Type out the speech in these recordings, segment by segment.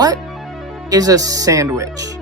What is a sandwich?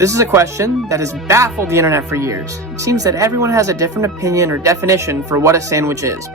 This is a question that has baffled the internet for years. It seems that everyone has a different opinion or definition for what a sandwich is.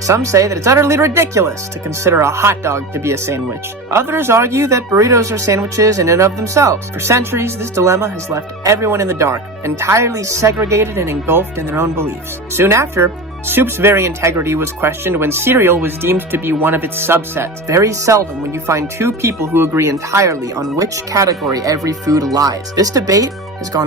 Some say that it's utterly ridiculous to consider a hot dog to be a sandwich. Others argue that burritos are sandwiches in and of themselves. For centuries, this dilemma has left everyone in the dark, entirely segregated and engulfed in their own beliefs. Soon after, soup's very integrity was questioned when cereal was deemed to be one of its subsets. Very seldom when you find two people who agree entirely on which category every food lies. This debate has gone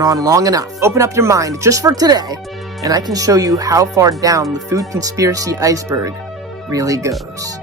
on long enough. Open up your mind just for today, and I can show you how far down the food conspiracy iceberg really goes.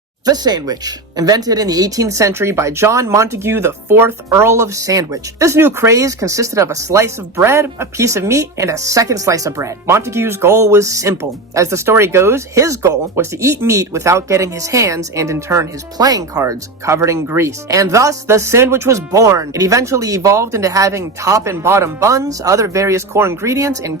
The sandwich, invented in the 18th century by John Montague, the 4th Earl of Sandwich. This new craze consisted of a slice of bread, a piece of meat, and a second slice of bread. Montague's goal was simple. As the story goes, his goal was to eat meat without getting his hands and in turn his playing cards covered in grease. And thus, the sandwich was born. It eventually evolved into having top and bottom buns, other various core ingredients, and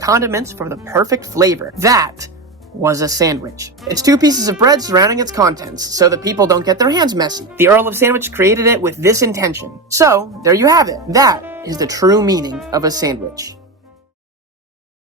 condiments for the perfect flavor. That was a sandwich. It's two pieces of bread surrounding its contents, so that people don't get their hands messy. The Earl of Sandwich created it with this intention. So, there you have it. That is the true meaning of a sandwich.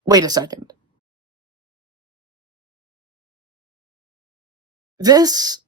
Wait a second. This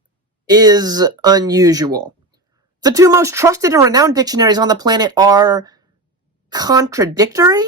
is unusual. The two most trusted and renowned dictionaries on the planet are contradictory?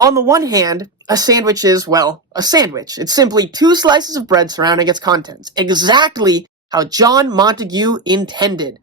On the one hand, a sandwich is, well, a sandwich. It's simply two slices of bread surrounding its contents, exactly how John Montague intended.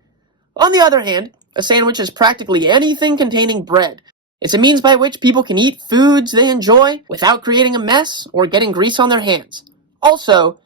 On the other hand, a sandwich is practically anything containing bread. It's a means by which people can eat foods they enjoy without creating a mess or getting grease on their hands. Also,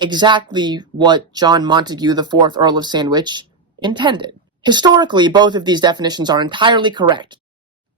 exactly what John Montague, the 4th Earl of Sandwich, intended. Historically, both of these definitions are entirely correct,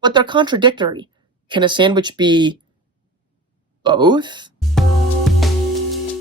but they're contradictory. Can a sandwich be both?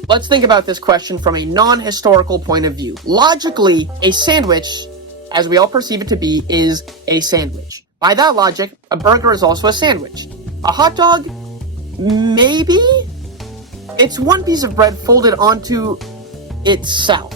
Let's think about this question from a non-historical point of view. Logically, a sandwich, as we all perceive it to be, is a sandwich. By that logic, a burger is also a sandwich. A hot dog? Maybe? It's one piece of bread folded onto itself.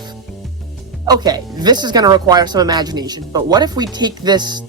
Okay, this is going to require some imagination, but what if we take this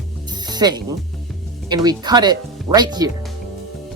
thing and we cut it right here?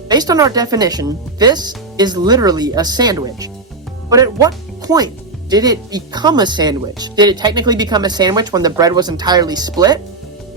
Based on our definition, this is literally a sandwich. But at what point did it become a sandwich? Did it technically become a sandwich when the bread was entirely split?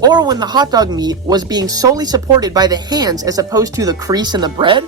Or when the hot dog meat was being solely supported by the hands as opposed to the crease in the bread?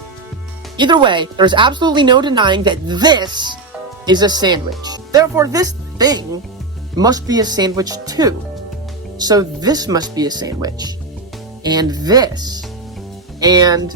Either way, there's absolutely no denying that this is a sandwich. Therefore, this thing must be a sandwich too. So this must be a sandwich. And this. And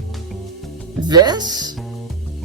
this?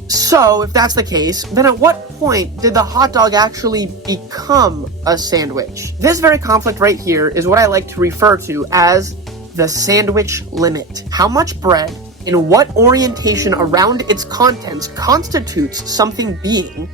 So, if that's the case, then at what point did the hot dog actually become a sandwich? This very conflict right here is what I like to refer to as the sandwich limit. How much bread, in what orientation around its contents constitutes something being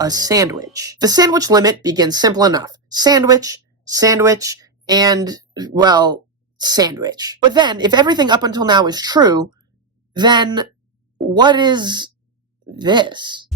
a sandwich? The sandwich limit begins simple enough. Sandwich, sandwich, and, well, sandwich. But then, if everything up until now is true, then what is this?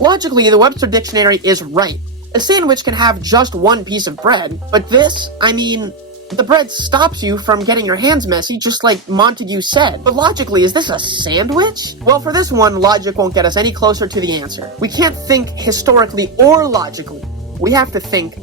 Logically, the Webster Dictionary is right. A sandwich can have just one piece of bread, but this, the bread stops you from getting your hands messy, just like Montague said. But logically, is this a sandwich? Well, for this one, logic won't get us any closer to the answer. We can't think historically or logically. We have to think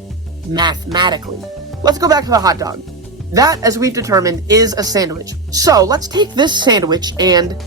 mathematically. Let's go back to the hot dog. That, as we've determined, is a sandwich. So, let's take this sandwich and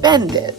bend it.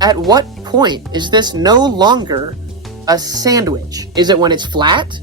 At what point is this no longer a sandwich? Is it when it's flat?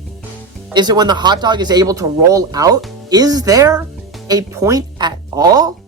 Is it when the hot dog is able to roll out? Is there a point at all?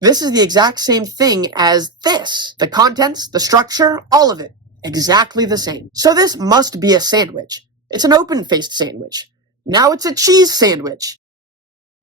This is the exact same thing as this. The contents, the structure, all of it, exactly the same. So this must be a sandwich. It's an open-faced sandwich. Now it's a cheese sandwich.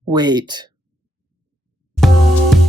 Wait.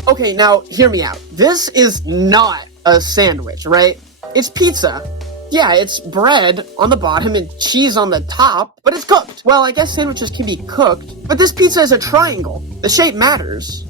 Okay, now hear me out. This is not a sandwich, right? It's pizza. Yeah, it's bread on the bottom and cheese on the top, but it's cooked. Well, I guess sandwiches can be cooked, but this pizza is a triangle. The shape matters,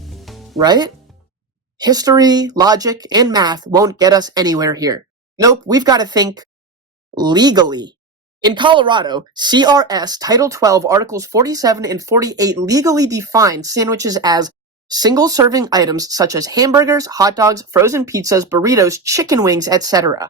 right? History, logic, and math won't get us anywhere here. Nope, we've got to think legally. In Colorado, CRS Title 12 Articles 47 and 48 legally define sandwiches as single-serving items such as hamburgers, hot dogs, frozen pizzas, burritos, chicken wings, etc.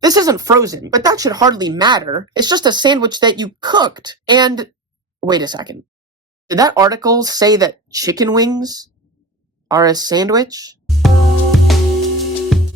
This isn't frozen, but that should hardly matter. It's just a sandwich that you cooked. And, wait a second. Did that article say that chicken wings are a sandwich?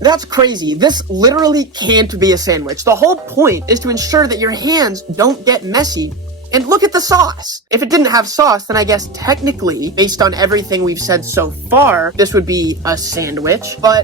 That's crazy. This literally can't be a sandwich. The whole point is to ensure that your hands don't get messy. And look at the sauce. If it didn't have sauce, then I guess technically, based on everything we've said so far, this would be a sandwich. But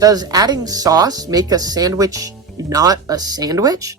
does adding sauce make a sandwich not a sandwich?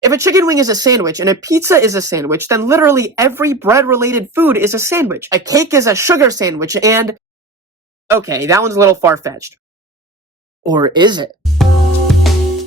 If a chicken wing is a sandwich and a pizza is a sandwich, then literally every bread-related food is a sandwich. A cake is a sugar sandwich, and okay, that one's a little far-fetched. Or is it?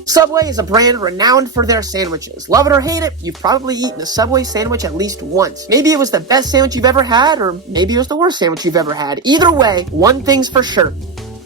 Subway is a brand renowned for their sandwiches. Love it or hate it, you've probably eaten a Subway sandwich at least once. Maybe it was the best sandwich you've ever had, or maybe it was the worst sandwich you've ever had. Either way, one thing's for sure.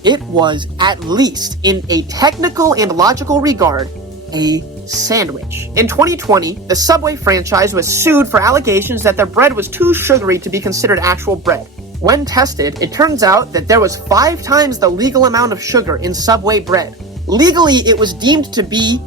It was, at least in a technical and logical regard, a sandwich. In 2020, the Subway franchise was sued for allegations that their bread was too sugary to be considered actual bread. When tested, it turns out that there was 5 times the legal amount of sugar in Subway bread. Legally, it was deemed to be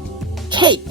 cake.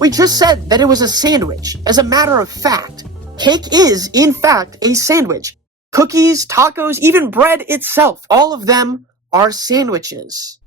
We just said that it was a sandwich. As a matter of fact, cake is, in fact, a sandwich. Cookies, tacos, even bread itself, all of them are sandwiches.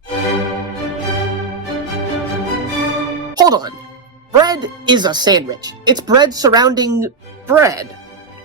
Hold on. Bread is a sandwich. It's bread surrounding bread.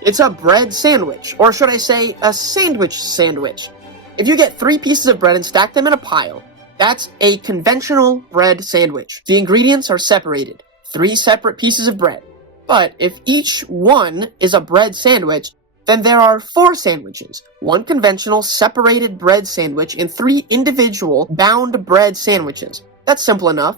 It's a bread sandwich, or should I say, a sandwich sandwich. If you get 3 pieces of bread and stack them in a pile, that's a conventional bread sandwich. The ingredients are separated, 3 separate pieces of bread. But if each one is a bread sandwich, then there are 4 sandwiches. 1 conventional separated bread sandwich and 3 individual bound bread sandwiches. That's simple enough.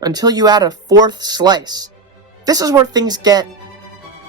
Until you add a 4th slice. This is where things get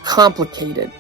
complicated.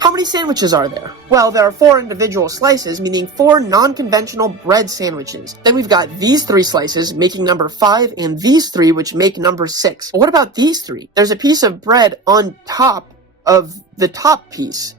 How many sandwiches are there? Well, there are 4 individual slices, meaning 4 non-conventional bread sandwiches. Then we've got these 3 slices, making number 5, and these 3, which make number 6. But what about these 3? There's a piece of bread on top of the top piece.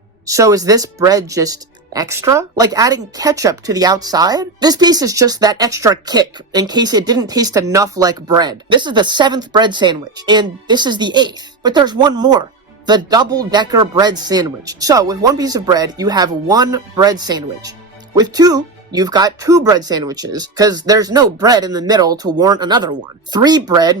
So is this bread just extra? Like adding ketchup to the outside? This piece is just that extra kick, in case it didn't taste enough like bread. This is the 7th bread sandwich, and this is the 8th. But there's one more. The double-decker bread sandwich. So, with 1 piece of bread, you have 1 bread sandwich. With 2, you've got 2 bread sandwiches, because there's no bread in the middle to warrant another one. 3 bread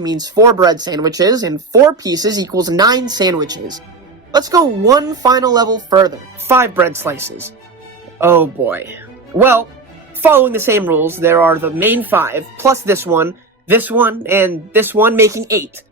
means 4 bread sandwiches, and 4 pieces equals 9 sandwiches. Let's go one final level further. 5 bread slices. Oh boy. Well, following the same rules, there are the main 5, plus this one, and this one, making 8.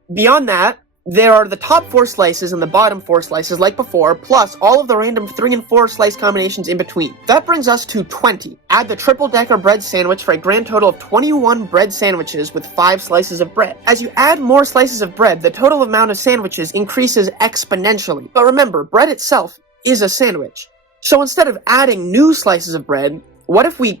Beyond that, there are the top 4 slices and the bottom 4 slices like before, plus all of the random 3 and 4 slice combinations in between. That brings us to 20. Add the triple-decker bread sandwich for a grand total of 21 bread sandwiches with 5 slices of bread. As you add more slices of bread, the total amount of sandwiches increases exponentially. But remember, bread itself is a sandwich. So instead of adding new slices of bread, what if we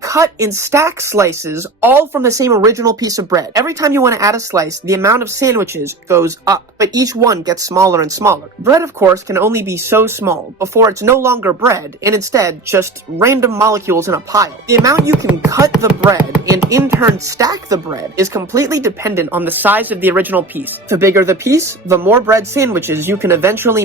cut and stack slices all from the same original piece of bread? Every time you want to add a slice, the amount of sandwiches goes up, but each one gets smaller and smaller. Bread, of course, can only be so small before it's no longer bread, and instead just random molecules in a pile. The amount you can cut the bread and in turn stack the bread is completely dependent on the size of the original piece. The bigger the piece, the more bread sandwiches you can eventually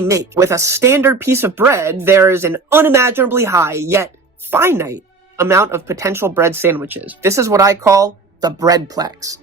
make. With a standard piece of bread, there is an unimaginably high, yet finite, amount of potential bread sandwiches. This is what I call the Bread-plex.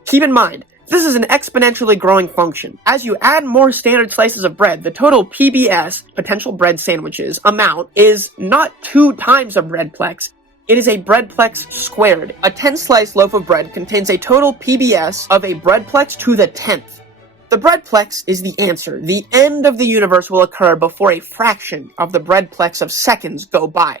Keep in mind, This is an exponentially growing function. As you add more standard slices of bread, the total PBS, potential bread sandwiches, amount is not 2 times a bread-plex. It is a bread-plex squared. A 10-slice loaf of bread contains a total PBS of a bread-plex to the 10th. The bread-plex is the answer. The end of the universe will occur before a fraction of the bread-plex of seconds go by.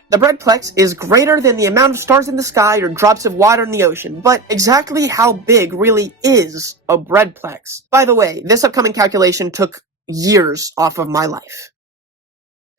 The bread-plex is greater than the amount of stars in the sky or drops of water in the ocean, but exactly how big really is a bread-plex? By the way, this upcoming calculation took years off of my life.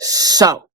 So,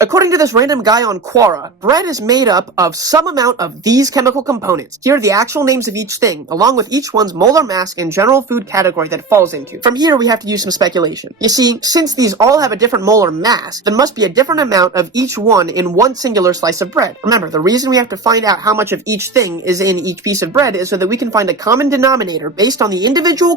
according to this random guy on Quora, bread is made up of some amount of these chemical components. Here are the actual names of each thing, along with each one's molar mass and general food category that it falls into. From here, we have to use some speculation. You see, since these all have a different molar mass, there must be a different amount of each one in one singular slice of bread. Remember, the reason we have to find out how much of each thing is in each piece of bread is so that we can find a common denominator based on the individual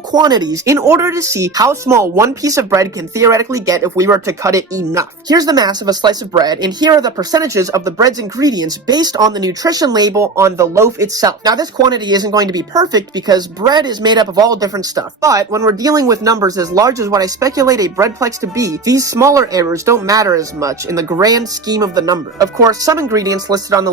quantities in order to see how small one piece of bread can theoretically get if we were to cut it enough. Here's the mass of a slice of bread, and here are the percentages of the bread's ingredients based on the nutrition label on the loaf itself. Now, this quantity isn't going to be perfect because bread is made up of all different stuff, but when we're dealing with numbers as large as what I speculate a bread-plex to be, these smaller errors don't matter as much in the grand scheme of the number. Of course, some ingredients listed on the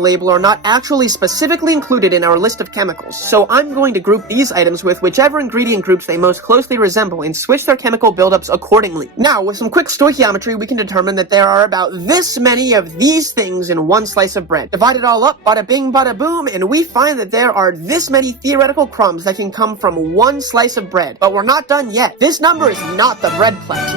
label are not actually specifically included in our list of chemicals, so I'm going to group these items with whichever ingredient groups they most closely resemble and switch their chemical buildups accordingly. Now, with some quick stoichiometry, we can determine that there are about this many of these things in one slice of bread. Divide it all up, bada bing, bada boom, and we find that there are this many theoretical crumbs that can come from one slice of bread. But we're not done yet. This number is not the bread-plex,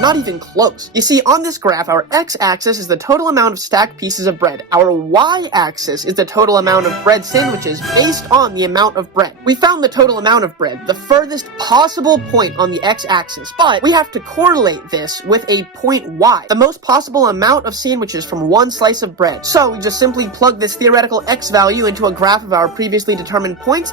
not even close. You see, on this graph, our x-axis is the total amount of stacked pieces of bread. Our y-axis is the total amount of bread sandwiches based on the amount of bread. We found the total amount of bread, the furthest possible point on the x-axis, but we have to correlate this with a point y, the most possible amount of sandwiches from one slice of bread. So we just simply plug this theoretical x value into a graph of our previously determined points,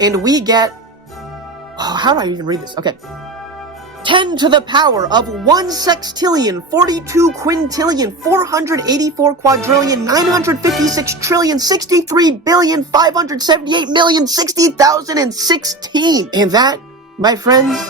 and we get... Oh, how do I even read this? Okay. 10 to the power of 1 sextillion, 42 quintillion, 484 quadrillion, 956 trillion, 63 billion, 578 million, 60,016. And that, my friends,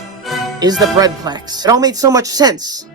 is the bread-plex. It all made so much sense.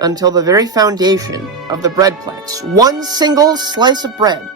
Until the very foundation of the bread-plex, one single slice of bread,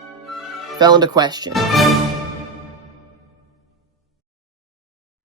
fell into question.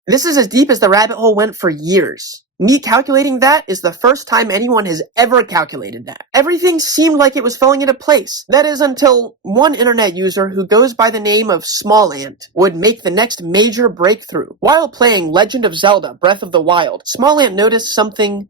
This is as deep as the rabbit hole went for years. Me calculating that is the first time anyone has ever calculated that. Everything seemed like it was falling into place. That is until one internet user who goes by the name of Small Ant would make the next major breakthrough. While playing Legend of Zelda: Breath of the Wild, Small Ant noticed something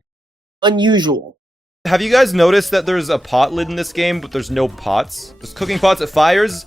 unusual. Have you guys noticed that there's a pot lid in this game, but there's no pots? There's cooking pots at fires.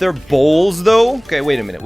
They're bowls, though. Okay, wait a minute.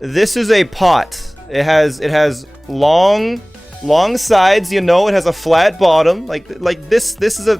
This is a pot. It has long sides. You know, it has a flat bottom. Like this. This is a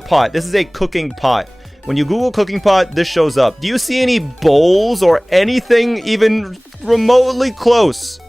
pot. This is a cooking pot. When you Google cooking pot, this shows up. Do you see any bowls or anything even remotely close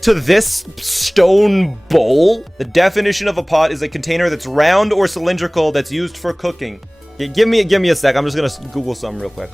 to this stone bowl? The definition of a pot is a container that's round or cylindrical that's used for cooking. Give me a sec. I'm just gonna Google something real quick.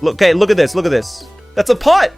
Look at this. That's a pot.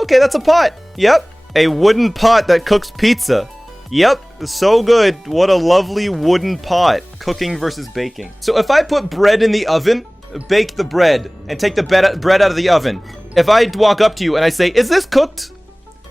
Okay, that's a pot. Yep. A wooden pot that cooks pizza. Yep. So good. What a lovely wooden pot. Cooking versus baking. So if I put bread in the oven, bake the bread, and take the bread out of the oven, if I walk up to you and I say, "Is this cooked?"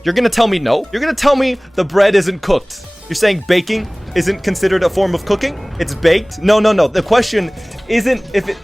You're gonna tell me no. You're gonna tell me the bread isn't cooked. You're saying baking isn't considered a form of cooking? It's baked? No. The question isn't if it...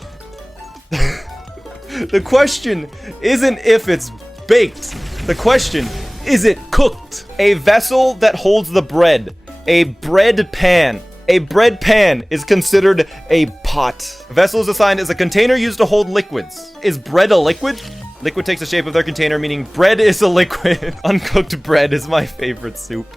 The question isn't if it's baked. The question, is it cooked? A vessel that holds the bread. A bread pan. A bread pan is considered a pot. A vessel is assigned as a container used to hold liquids. Is bread a liquid? Liquid takes the shape of their container, meaning bread is a liquid. Uncooked bread is my favorite soup.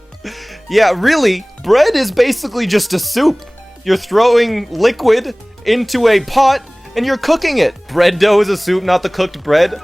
Yeah, really, bread is basically just a soup. You're throwing liquid into a pot and you're cooking it. Bread dough is a soup, not the cooked bread.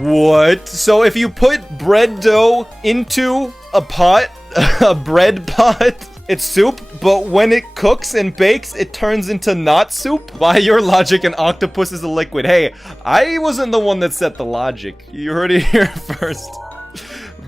What? So if you put bread dough into a pot, a bread pot, it's soup, but when it cooks and bakes, it turns into not soup? By your logic, an octopus is a liquid. Hey, I wasn't the one that set the logic. You heard it here first.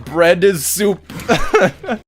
Bread is soup.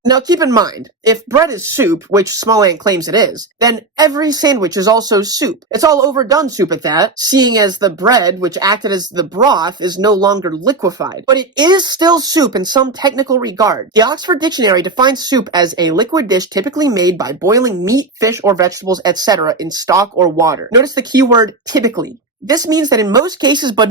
Now keep in mind, if bread is soup, which Smallant claims it is, then every sandwich is also soup. It's all overdone soup at that, seeing as the bread, which acted as the broth, is no longer liquefied. But it is still soup in some technical regard. The Oxford Dictionary defines soup as a liquid dish typically made by boiling meat, fish, or vegetables, etc. in stock or water. Notice the keyword typically. This means that in most cases, but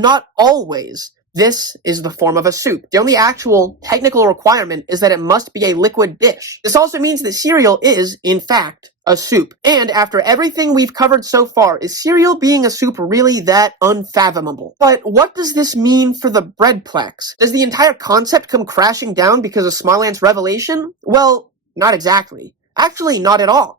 not always, this is the form of a soup. The only actual technical requirement is that it must be a liquid dish. This also means that cereal is, in fact, a soup. And after everything we've covered so far, is cereal being a soup really that unfathomable? But what does this mean for the Bread-plex? Does the entire concept come crashing down because of Smalland's revelation? Well, not exactly. Actually, not at all.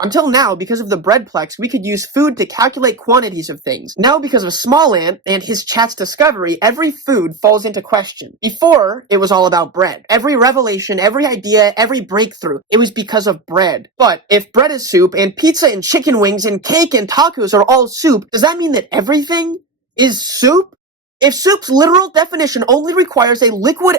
Until now, because of the Bread-plex, we could use food to calculate quantities of things. Now, because of Smalland and his chat's discovery, every food falls into question. Before, it was all about bread. Every revelation, every idea, every breakthrough, it was because of bread. But if bread is soup, and pizza and chicken wings and cake and tacos are all soup, does that mean that everything is soup? If soup's literal definition only requires a liquid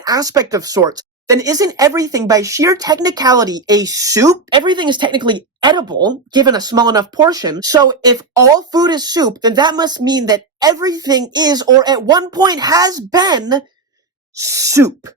aspect of sorts, then isn't everything by sheer technicality a soup? Everything is technically edible, given a small enough portion. So if all food is soup, then that must mean that everything is, or at one point has been, soup.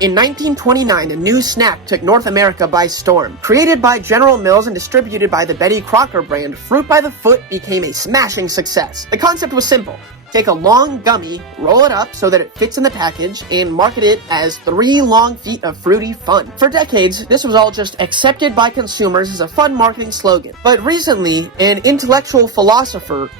In 1929, a new snack took North America by storm. Created by General Mills and distributed by the Betty Crocker brand, Fruit by the Foot became a smashing success. The concept was simple. Take a long gummy, roll it up so that it fits in the package, and market it as 3 long feet of fruity fun. For decades, this was all just accepted by consumers as a fun marketing slogan. But recently, an intellectual philosopher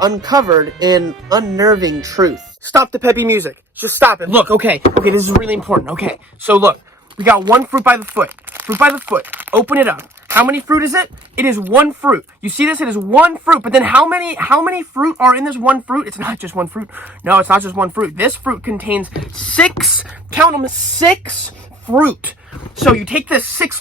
uncovered an unnerving truth. Stop the peppy music. Just stop it. Look, okay, this is really important. Okay, so look, we got one fruit by the foot. Fruit by the foot. Open it up. How many fruit is it? It is 1 fruit. You see this? It is 1 fruit. But then how many fruit are in this 1 fruit? It's not just 1 fruit. No, it's not just 1 fruit. This fruit contains 6, count them, 6 fruit. So you take this 6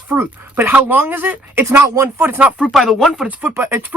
fruit, but how long is it? It's not 1 foot. It's not fruit by the 1 foot. It's fruit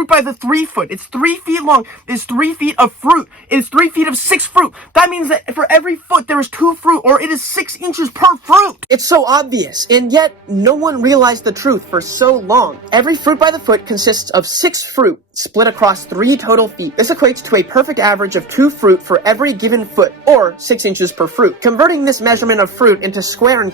by the 3 foot. It's 3 feet long. It's 3 feet of fruit. It's 3 feet of 6 fruit. That means that for every foot there is 2 fruit, or it is 6 inches per fruit. It's so obvious, and yet no one realized the truth for so long. Every fruit by the foot consists of 6 fruit split across 3 total feet. This equates to a perfect average of 2 fruit for every given foot, or 6 inches per fruit. Converting this measurement of fruit into square and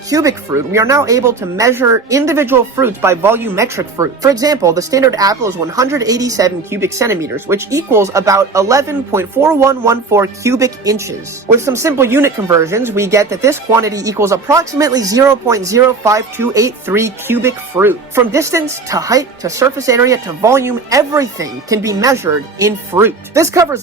cubic fruit, we are now able to measure individual fruits by volumetric fruit. For example, the standard apple is 187 cubic centimeters, which equals about 11.4114 cubic inches. With some simple unit conversions, we get that this quantity equals approximately 0.05283 cubic fruit. From distance to height to surface area to volume, everything can be measured in fruit. This covers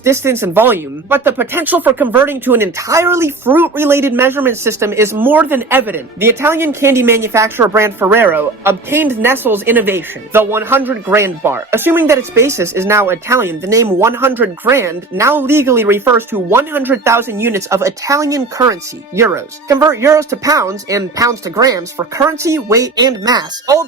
distance and volume, but the potential for converting to an entirely fruit-related measurement system is more than evident. The Italian candy manufacturer brand Ferrero obtained Nestle's innovation, the 100 Grand bar. Assuming that its basis is now Italian, the name 100 Grand now legally refers to 100,000 units of Italian currency, euros. Convert euros to pounds and pounds to grams for currency, weight, and mass, all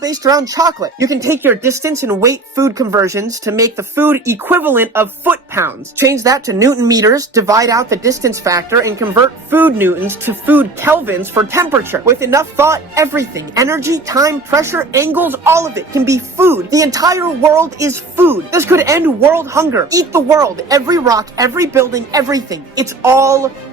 based around chocolate. You can take your distance and weight food conversions to make the food equivalent of foot pounds. Change that to Newton meters, divide out the distance factor, and convert food newtons to food kelvins for temperature. With enough thought, everything, energy, time, pressure, angles, all of it can be food. The entire world is food. This could end world hunger. Eat the world. Every rock, every building, everything. It's all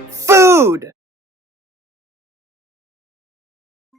food.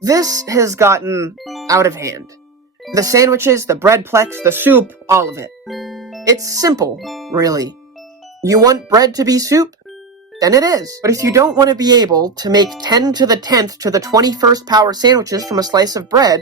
This has gotten out of hand. The sandwiches, the Bread-plex, the soup, all of it. It's simple, really. You want bread to be soup? Then it is. But if you don't want to be able to make 10 to the 10th to the 21st power sandwiches from a slice of bread,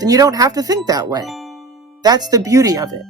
then you don't have to think that way. That's the beauty of it.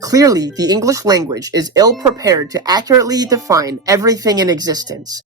Clearly, the English language is ill-prepared to accurately define everything in existence.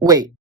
Wait.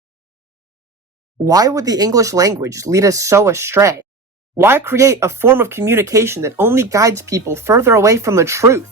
Why would the English language lead us so astray? Why create a form of communication that only guides people further away from the truth?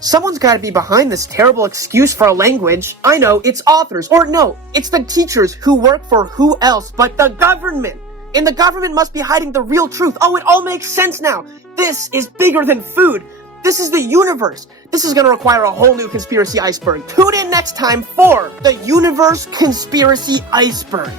Someone's gotta be behind this terrible excuse for a language. I know, it's authors, or no, it's the teachers who work for who else but the government. And the government must be hiding the real truth. Oh, it all makes sense now. This is bigger than food. This is the universe. This is going to require a whole new conspiracy iceberg. Tune in next time for the Universe Conspiracy Iceberg.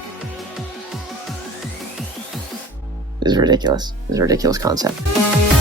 This is ridiculous. This is a ridiculous concept.